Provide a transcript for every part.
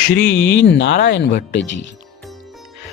श्री नारायण भट्ट जी,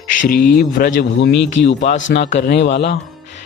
श्री व्रजभूमि की उपासना करने वाला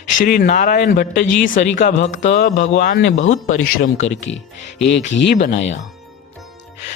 श्री नारायण भट्ट जी सरी का भक्त भगवान ने बहुत परिश्रम करके एक ही बनाया।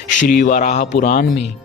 श्री वराह पुराण में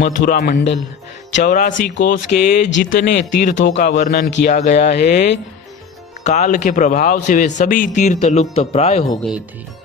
मथुरा मंडल 84 कोस के जितने तीर्थों का वर्णन किया गया है, काल के प्रभाव से वे सभी तीर्थ लुप्त प्राय हो गए थे।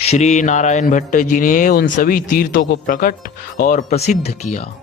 श्री नारायण भट्ट जी ने उन सभी तीर्थों को प्रकट और प्रसिद्ध किया।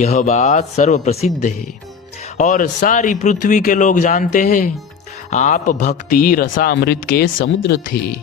यह बात सर्व प्रसिद्ध है और सारी पृथ्वी के लोग जानते हैं। आप भक्ति रसामृत के समुद्र थे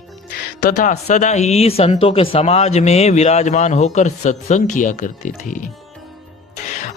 तथा सदा ही संतों के समाज में विराजमान होकर सत्संग किया करते थे।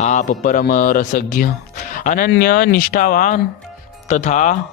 आप परम रसज्ञ, अनन्य निष्ठावान तथा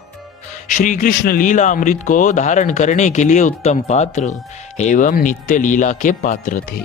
श्री कृष्ण लीला अमृत को धारण करने के लिए उत्तम पात्र एवं नित्य लीला के पात्र थे।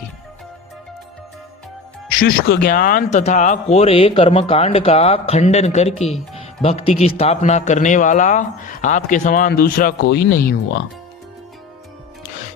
शुष्क ज्ञान तथा कोरे कर्मकांड का खंडन करके भक्ति की स्थापना करने वाला आपके समान दूसरा कोई नहीं हुआ।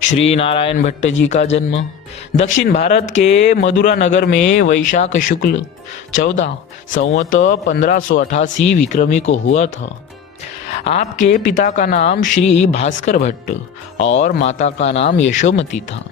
श्री नारायण भट्ट जी का जन्म दक्षिण भारत के मदुरा नगर में वैशाख शुक्ल 14 संवत 1588 विक्रमी को हुआ था। आपके पिता का नाम श्री भास्कर भट्ट और माता का नाम यशोमती था।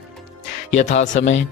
यथा समय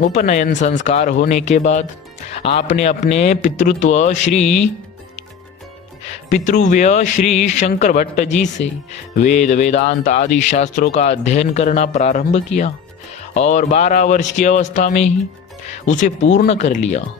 उपनयन संस्कार होने के बाद आपने अपने पितृव्य श्री शंकर भट्ट जी से वेद वेदांत आदि शास्त्रों का अध्ययन करना प्रारंभ किया और 12 वर्ष की अवस्था में ही उसे पूर्ण कर लिया।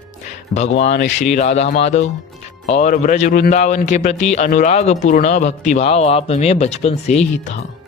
भगवान श्री राधा माधव और ब्रज वृंदावन के प्रति अनुराग पूर्ण भक्तिभाव आप में बचपन से ही था।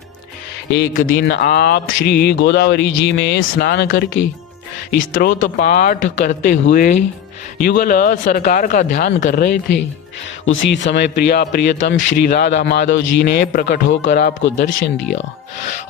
एक दिन आप श्री गोदावरी जी में स्नान करके स्तोत्र पाठ करते हुए युगल सरकार का ध्यान कर रहे थे। उसी समय प्रिया प्रियतम श्री राधा माधव जी ने प्रकट होकर आपको दर्शन दिया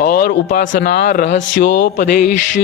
और उपासना रहस्योपदेश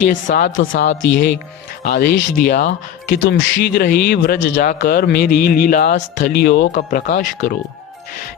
के साथ साथ यह आदेश दिया कि तुम शीघ्र ही व्रज जाकर मेरी लीला स्थलियों का प्रकाश करो।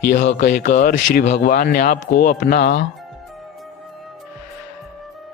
यह कहकर श्री भगवान ने आपको अपना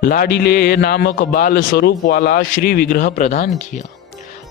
लाडीले नामक बाल स्वरूप वाला श्री विग्रह प्रदान किया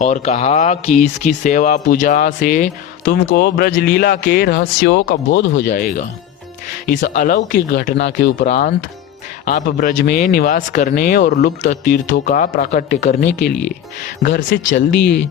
और कहा कि इसकी सेवा पूजा से तुमको ब्रज लीला के रहस्यों का बोध हो जाएगा। इस अलौकिक घटना के उपरांत आप ब्रज में निवास करने और लुप्त तीर्थों का प्राकट्य करने के लिए घर से चल दिए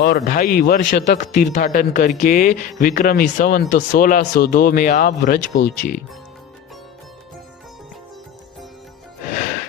और 2.5 वर्ष तक तीर्थाटन करके विक्रमी संवत 1602 में आप ब्रज पहुंचे।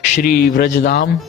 श्री व्रजधाम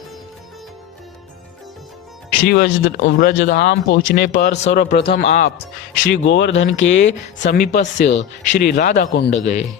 पहुंचने पर सर्वप्रथम आप श्री गोवर्धन के समीपस्य श्री राधा कुंड गए,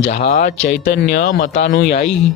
जहां चैतन्य मतानुयायी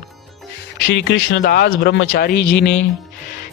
श्री कृष्णदास ब्रह्मचारी जी ने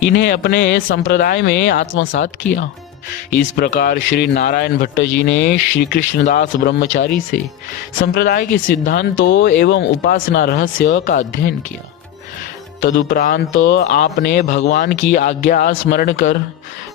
इन्हें अपने संप्रदाय में आत्मसात किया। इस प्रकार श्री नारायण भट्ट जी ने श्री कृष्णदास ब्रह्मचारी से संप्रदाय के सिद्धांतों एवं उपासना रहस्य का अध्ययन किया। तदुपरांत आपने भगवान की आज्ञा स्मरण कर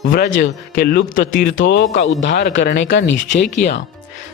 व्रज के लुप्त तीर्थों का उद्धार करने का निश्चय किया।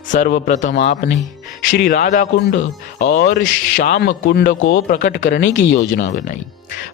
सर्वप्रथम आपने श्री राधा कुंड और श्याम कुंड को प्रकट करने की योजना बनाई,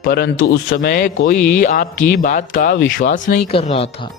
परंतु उस समय कोई आपकी बात का विश्वास नहीं कर रहा था।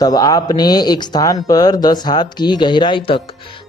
तब आपने एक स्थान पर 10 हाथ की गहराई तक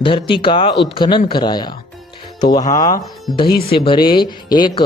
धरती का उत्खनन कराया, तो वहां दही से भरे एक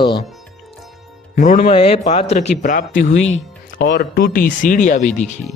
मृण्मय पात्र की प्राप्ति हुई और टूटी सीढ़ियां भी दिखी,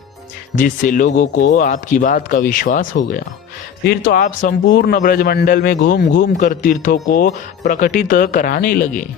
जिससे लोगों को आपकी बात का विश्वास हो गया। फिर तो आप संपूर्ण ब्रजमंडल में घूम घूम कर तीर्थों को प्रकटित कराने लगे।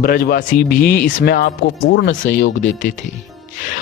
ब्रजवासी भी इसमें आपको पूर्ण सहयोग देते थे।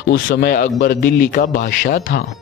उस समय अकबर दिल्ली का बादशाह था।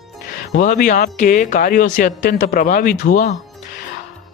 वह भी आपके कार्यों से अत्यंत प्रभावित हुआ,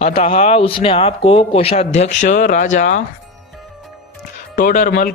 अतः उसने आपको कोषाध्यक्ष राजा टोडरमल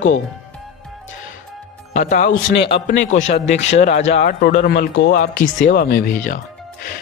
को आपकी सेवा में भेजा।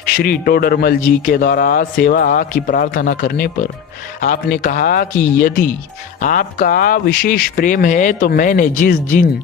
श्री टोडरमल जी के द्वारा सेवा की प्रार्थना करने पर आपने कहा कि यदि आपका विशेष प्रेम है तो मैंने जिन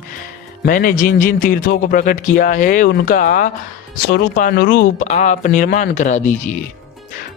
जिन तीर्थों को प्रकट किया है उनका स्वरूपानुरूप आप निर्माण करा दीजिए।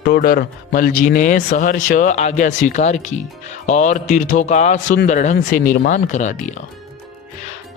टोडरमल जी ने सहर्ष आज्ञा स्वीकार की और तीर्थों का सुंदर ढंग से निर्माण करा दिया।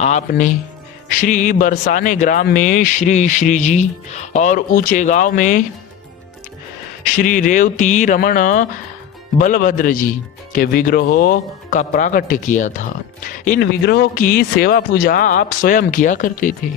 आपने श्री बरसाने ग्राम में श्री श्रीजी और ऊंचे गांव में श्री रेवती रमण बलभद्र जी के विग्रहों का प्राकट्य किया था। इन विग्रहों की सेवा पूजा आप स्वयं किया करते थे।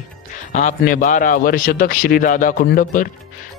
आपने 12 वर्ष तक श्री राधा कुंड पर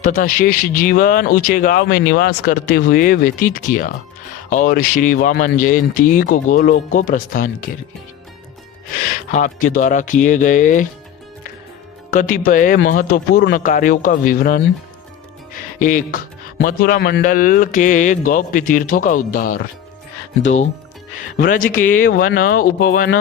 तथा शेष जीवन ऊंचे गांव में निवास करते हुए व्यतीत किया और श्री वामन जयंती को गोलोक को प्रस्थान करके आपके द्वारा किए गए कतिपय महत्वपूर्ण कार्यों का विवरण। 1. मथुरा मंडल के गौप्य तीर्थों का उद्धार। 2. व्रज के वन उपवन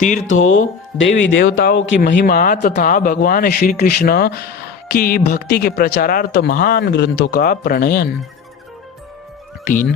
तीर्थों देवी देवताओं की महिमा तथा भगवान श्री कृष्ण की भक्ति के प्रचारार्थ महान ग्रंथों का प्रणयन। 3.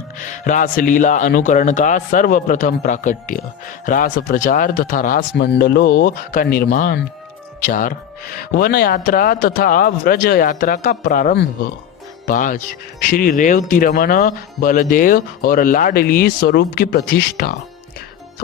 रास लीला अनुकरण का सर्वप्रथम प्राकट्य, रास प्रचार तथा रास मंडलों का निर्माण। 4. वन यात्रा तथा व्रज यात्रा का प्रारंभ। 5. श्री रेवती रमण बलदेव और लाडली स्वरूप की प्रतिष्ठा।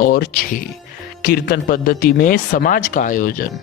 और 6. कीर्तन पद्धति में समाज का आयोजन।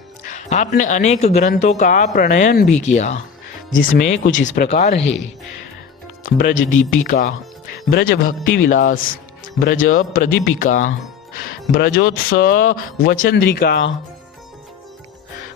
आपने अनेक ग्रंथों का प्रणयन भी किया, जिसमें कुछ इस प्रकार है: ब्रज दीपिका, ब्रज भक्ति विलास, ब्रज प्रदीपिका, ब्रजोत्सव वचंद्रिका,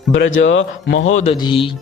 ब्रज महोदधि,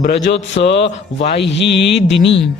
ब्रजोत्सव वाही दिनी,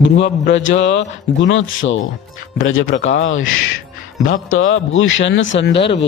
ब्रज गुणोत्सव, ब्रज प्रकाश, भक्त भूषण संदर्भ,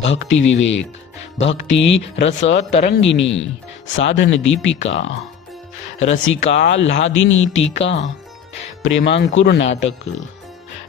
भक्ति विवेक, भक्ति रस तरंगिनी, साधन दीपिका, रसिका लादिनी टीका, प्रेमांकुर नाटक,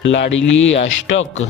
लाडली अष्टक,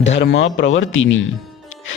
धर्म प्रवर्तिनी,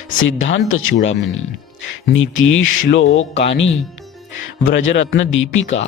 सिद्धांत चूड़ामणि, नीति श्लोकानी, व्रजरत्न दीपिका,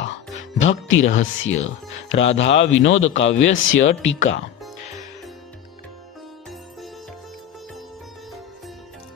भक्ति रहस्य, राधा विनोद काव्यस्य टीका।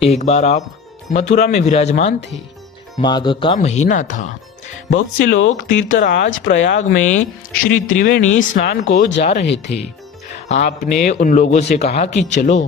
एक बार आप मथुरा में विराजमान थे। माघ का महीना था। बहुत से लोग तीर्थराज प्रयाग में श्री त्रिवेणी स्नान को जा रहे थे। आपने उन लोगों से कहा कि चलो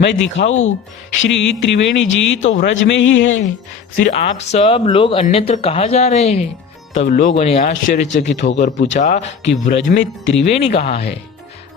मैं दिखाऊं, श्री त्रिवेणी जी तो व्रज में ही है, फिर आप सब लोग अन्यत्र कहाँ जा रहे हैं? तब लोगों ने आश्चर्यचकित होकर पूछा कि व्रज में त्रिवेणी कहाँ है?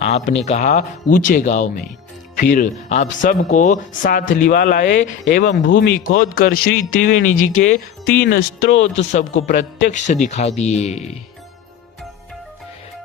आपने कहा ऊंचे गांव में। फिर आप सबको साथ लिवा लाए एवं भूमि खोद कर श्री त्रिवेणी जी के 3 स्त्रोत सबको प्रत्यक्ष दिखा दिए।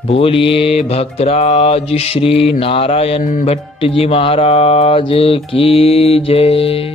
बोलिए भक्तराज श्री नारायण भट्ट जी महाराज की जय।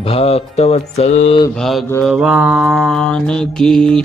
भक्तवत्सल भगवान की